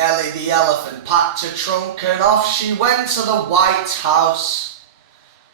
Nelly the elephant packed her trunk and off she went to the White House.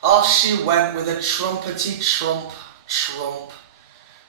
Off she went with a trumpety trump, Trump,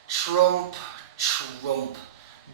Trump, Trump,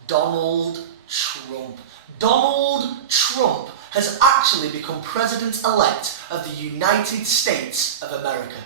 Donald Trump. Donald Trump has actually become President-elect of the United States of America.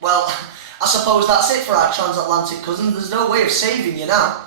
Well, I suppose that's it for our transatlantic cousins. There's no way of saving you now.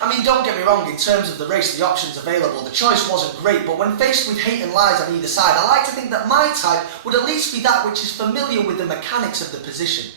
I mean, don't get me wrong, in terms of the race, the options available, the choice wasn't great, but when faced with hate and lies on either side, I like to think that my type would at least be that which is familiar with the mechanics of the position.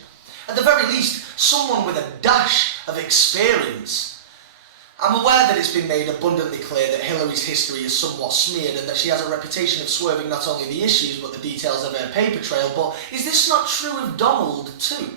At the very least, someone with a dash of experience. I'm aware that it's been made abundantly clear that Hillary's history is somewhat smeared and that she has a reputation of swerving not only the issues but the details of her paper trail, but is this not true of Donald too?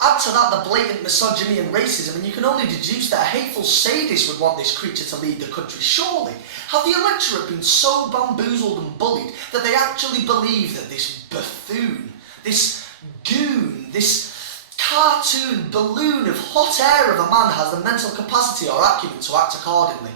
Add to that the blatant misogyny and racism and you can only deduce that a hateful sadist would want this creature to lead the country. Surely, have the electorate been so bamboozled and bullied that they actually believe that this buffoon, this goon, this cartoon balloon of hot air of a man has the mental capacity or acumen to act accordingly?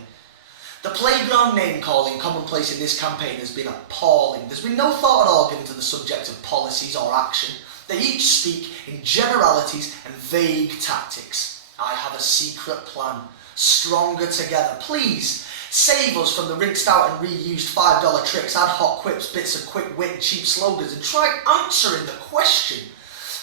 The playground name-calling commonplace in this campaign has been appalling. There's been no thought at all given to the subject of policies or action. They each speak in generalities and vague tactics. I have a secret plan. Stronger together. Please, save us from the rinsed out and reused $5 tricks, ad hoc quips, bits of quick wit and cheap slogans, and try answering the question.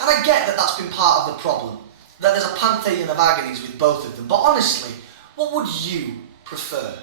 And I get that that's been part of the problem, that there's a pantheon of agonies with both of them, but honestly, what would you prefer?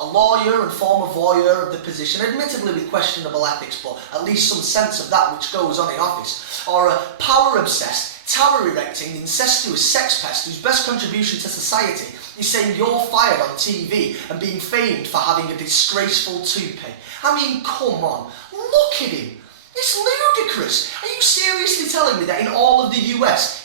A lawyer and former voyeur of the position, admittedly with questionable ethics, but at least some sense of that which goes on in office, or a power-obsessed, tower-erecting, incestuous sex pest whose best contribution to society is saying you're fired on TV and being famed for having a disgraceful toupee? I mean, come on, look at him. It's ludicrous. Are you seriously telling me that in all of the US,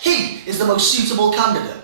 he is the most suitable candidate?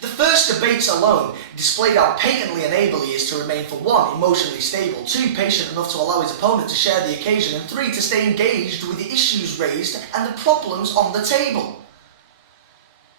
The first debates alone displayed how patently unable he is to remain, for one, emotionally stable, two, patient enough to allow his opponent to share the occasion, and three, to stay engaged with the issues raised and the problems on the table.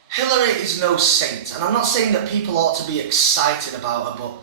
Hillary is no saint, and I'm not saying that people ought to be excited about her, but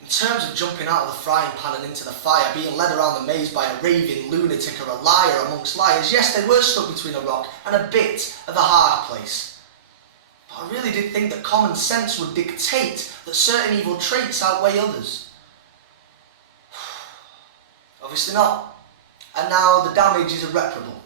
in terms of jumping out of the frying pan and into the fire, being led around the maze by a raving lunatic or a liar amongst liars, yes, they were stuck between a rock and a bit of a hard place. But I really did think that common sense would dictate that certain evil traits outweigh others. Obviously not. And now the damage is irreparable.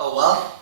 Oh well.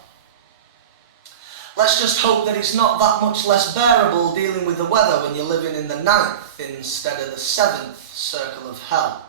Let's just hope that it's not that much less bearable dealing with the weather when you're living in the 9th instead of the 7th circle of hell.